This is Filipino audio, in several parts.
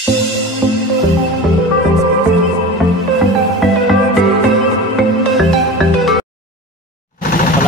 Pala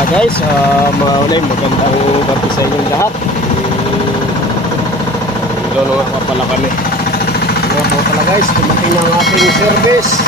guys, magandang gabi sa inyong lahat. Lolo nga pala kami. Nga po pala guys, tumating ang ating service.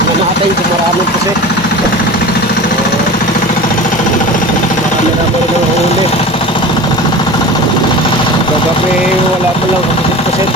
Tingnan natin kung maraming pusit. Marami na po rin ang huli. Kagabi wala mo lang pusit-pusit.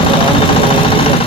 Marami na ang huli yan.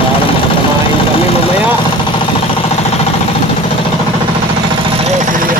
Para makatamahin kami mamaya.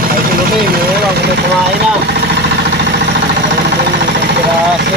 Ay tinuloy, may ulang kung may kumain na. Maraming isang piraso.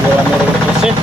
Marami rin pusit.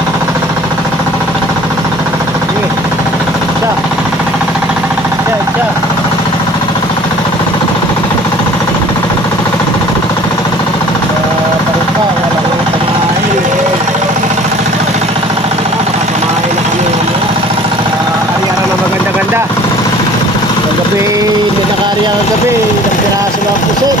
Gabi, ilang piraso lang pusit.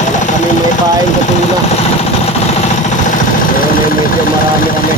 Wala kami may pain sa tuna. So, medyo marami kami.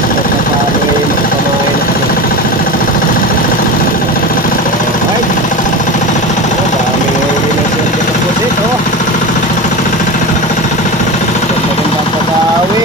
Sila na kami, makapamain na kami. Alright. Dami huli ng sente sa pusit, oh. Magandang patawi.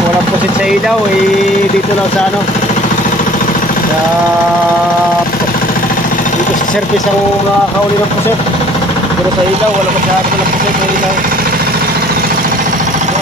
Walang pusit sa ilaw dito lang sa ano dito sa service ang nakakauli ng pusit, pero sa ilaw wala masyado ng pusit sa ilaw.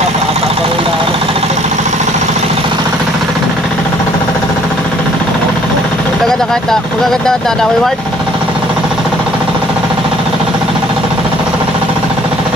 Ata-ata pa rin na ano magaganda kahit magaganda na Ward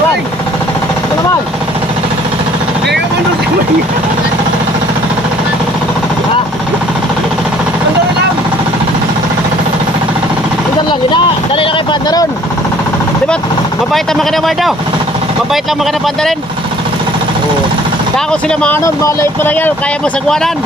Ward ito naman kaya mo nung kamay dali na kay Panda ron. Diba? Mabait ang makina Ward daw. Mabait lang makina Panda rin. Oo. Kako sila mga ano, malait pala yan. Kaya masagwanan.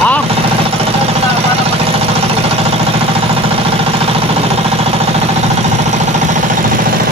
Ha?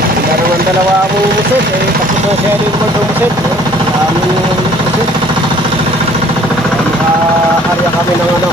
Hindi naman dalawa ang umusit. Tapos siya rin mag-umusit. Aming umusit. Makakarya kami ng ano.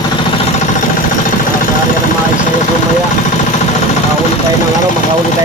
Kaya na maayos sa'yo sumaya. Makahuli tayo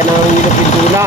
ng pintura.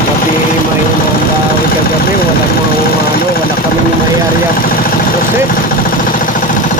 Kasi may unang dawi kagabi. Wala kami may area pusit.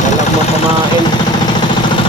Walang mapamain.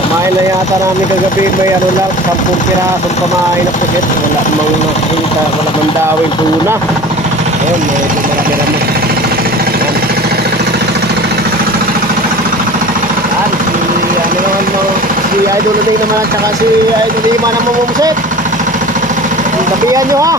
Pamain na yata namin kagabi. May ano lang, 10 pirasong pamain na pusit. Wala mang nakita, wala mang dawing tuna. Ayun, medyo marami-rami. Si Idol Day naman at saka si Idol Day man ang mamumusit. Sabihan nyo ha.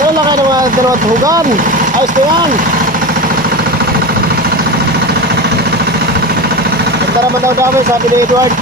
Pero lang kayo naman dalawat hugan. Ayos na yan. Ganda naman daw dami sabi ni Edward.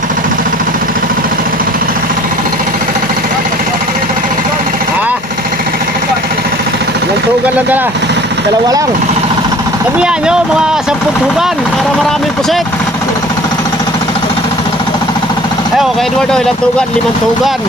Ha? Ilang hugan lang dala. Dalawa lang. Sabihan nyo mga 10 hugan para maraming pusit. Okay Edward, ilang tugan? 5 tugan.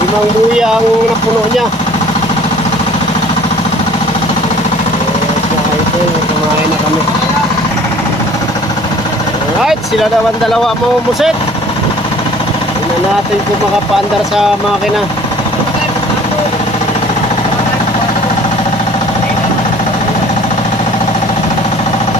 5 buya ang napuno niya. Kumain na kami. Alright, sila naman dalawa mamumusit. Tingnan natin kung makapaandar sa makina.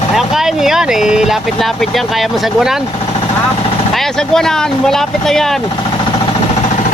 Kaya kaya niyo yan lapit-lapit yan. Kaya masagwanan. Kaya sagwanan, malapit na yan.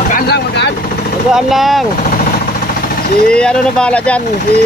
Magaan lang, magaan? Magaan lang. Si ano na bahala dyan? Si...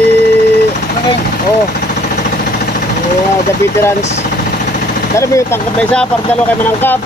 The veterans. Dali mo yung tangkab na isa, para dalawa kayo manangkab.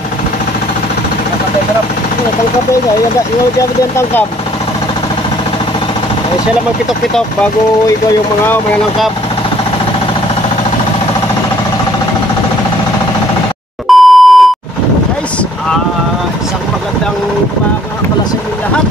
Tangkab na sarap. Tangkab na isa, yung diyan tangkab. Siya lang magpitok-pitok bago ikaw yung mga manangkab. Isang magandang umaga pala sa inyo lahat.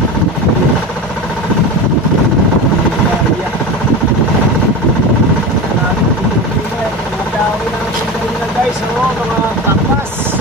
Mga dawi na nila guys, mga tapas.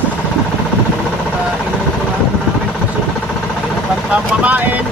Pantang pamain.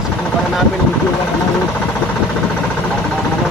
Subukan na namin ang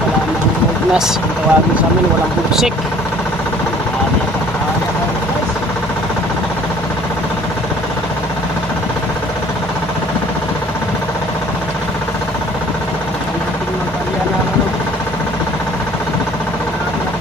wala nang magnas. Ang tawagin sa amin, walang buksik.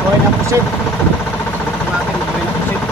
Buhay na pusit. Natin buhay na pusit.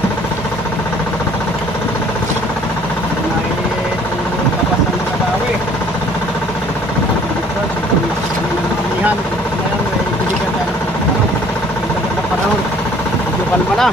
May tapasan ng kadawi. Amihan. Ngayon may bibigyan tayo ng panahon. Medyo kalma na.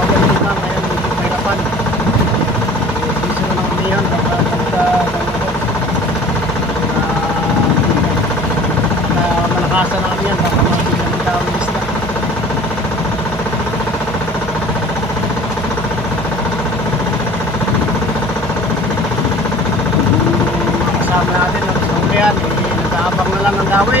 Nag-aabang na lang ng dawi.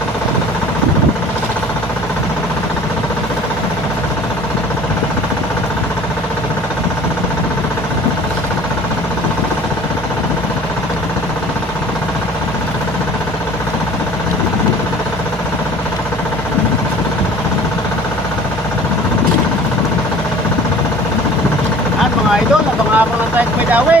Mga idol, abang-abang lang tayo may dawi.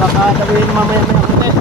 Baka dawin mamaya-maya kontes.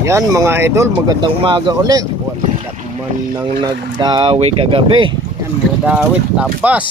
Ayan mga idol, magandang umaga uli. Wala man nang nagdawi kagabi. Ayan mga dawi, tapas.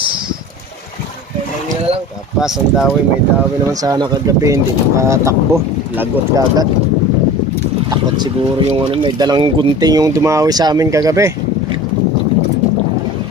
Tapas ang dawi, may dawi naman sana kagabi. Hindi nakatakbo, lagot kagad. Takot siguro yung may dalang gunting yung dumawi sa amin kagabi.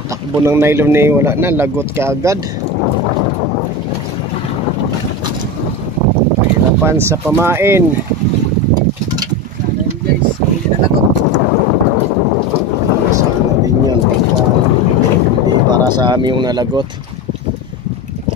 Takbo ng nylon na wala na, lagot kaagad. Hirapan sa pamain. Sana yun guys, hindi na lagot. Sana din yun. Hindi para sa amin yung nalagot.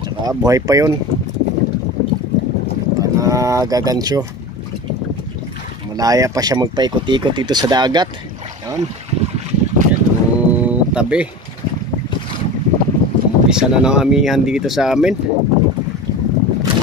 Tsaka buhay pa yun. Nagagansyo. Malaya pa siya magpaikot-ikot dito sa dagat. Yan. Yan yung tabi. Umpisa na ng amihan dito sa amin.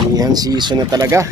Amihan season na talaga.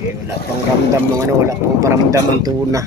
Wala pang ramdam ng wala pang paramdam ang tuna.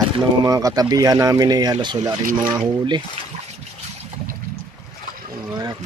At ng mga katabihan namin ay halos wala rin mga huli.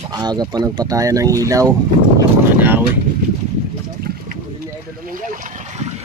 Maaga pa nagpatayan ng ilaw. Mga dawi.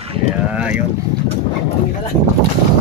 Kaya yun.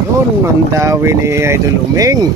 Yun ang dawi ni Idol Uming.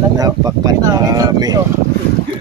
Napakadami.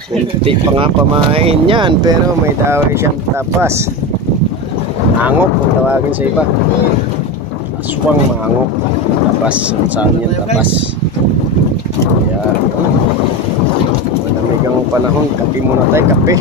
Kunti pa nga pamain yan, pero may dawi siyang tapas. Angok kung tawagin sa iba. Aswang mangok. Tapas. Saan yan tapas? Kaya malamig ang panahon. Kape muna tayo. Kape.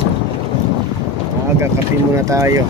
Aga kape muna tayo.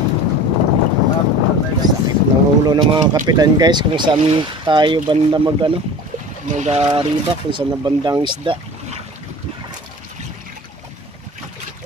Sakit ng ulo ng mga kapitan guys, kung saan tayo banda mag-ariba, kung saan na bandang isda.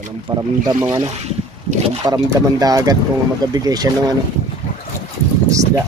Walang paramdam walang paramdam ang dagat kung magabigay siya ng isda.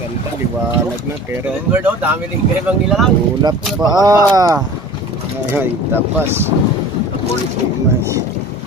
Ganda, liwanag na, pero ulap pa. Ay, tapas.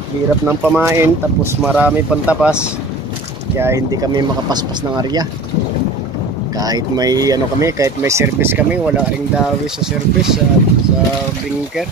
Hirap ng pamain, tapos marami pang tapas. Kaya hindi kami makapaspas ng area. Kahit may kahit may service kami, wala ring dawi sa service sa brinker.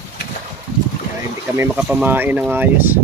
Kaya hindi kami makapamain ng ayos.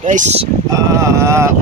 Guys,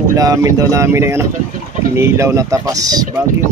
ulamin daw namin ng kinilaw na tapas. Bagyo.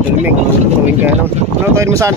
Tulming, tuwing gano'n. Ano tawin mo saan?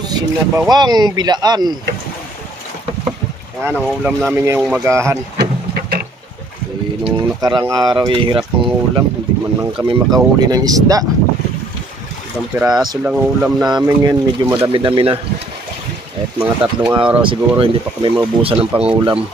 Sinabawang bilaan. Yan ang ulam namin ngayong magahan. Nung nakarang araw hirap ng ulam, hindi man lang kami makahuli ng isda. Ibang piraso lang ang ulam namin ngayon, medyo madami-dami na. Kahit mga 3 araw siguro hindi pa kami maubusan ng pangulam.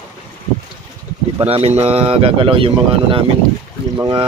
Hindi pa namin magagalaw yung mga namin, yung mga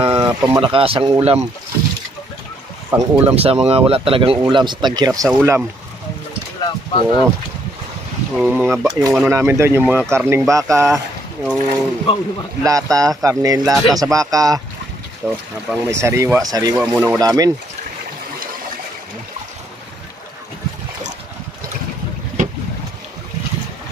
pamalakasang ulam. Pang-ulam sa mga wala talagang ulam, sa taghirap sa ulam. Oo. Yung namin doon, yung mga karning baka, yung lata, karne lata sa baka. So, habang may sariwa muna ulamin.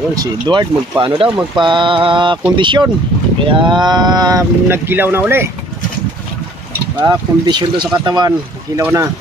Yun, si Edward magpa-kondisyon. Kaya nagkilaw na uli. Pa-kondisyon doon sa katawan, nagkilaw na.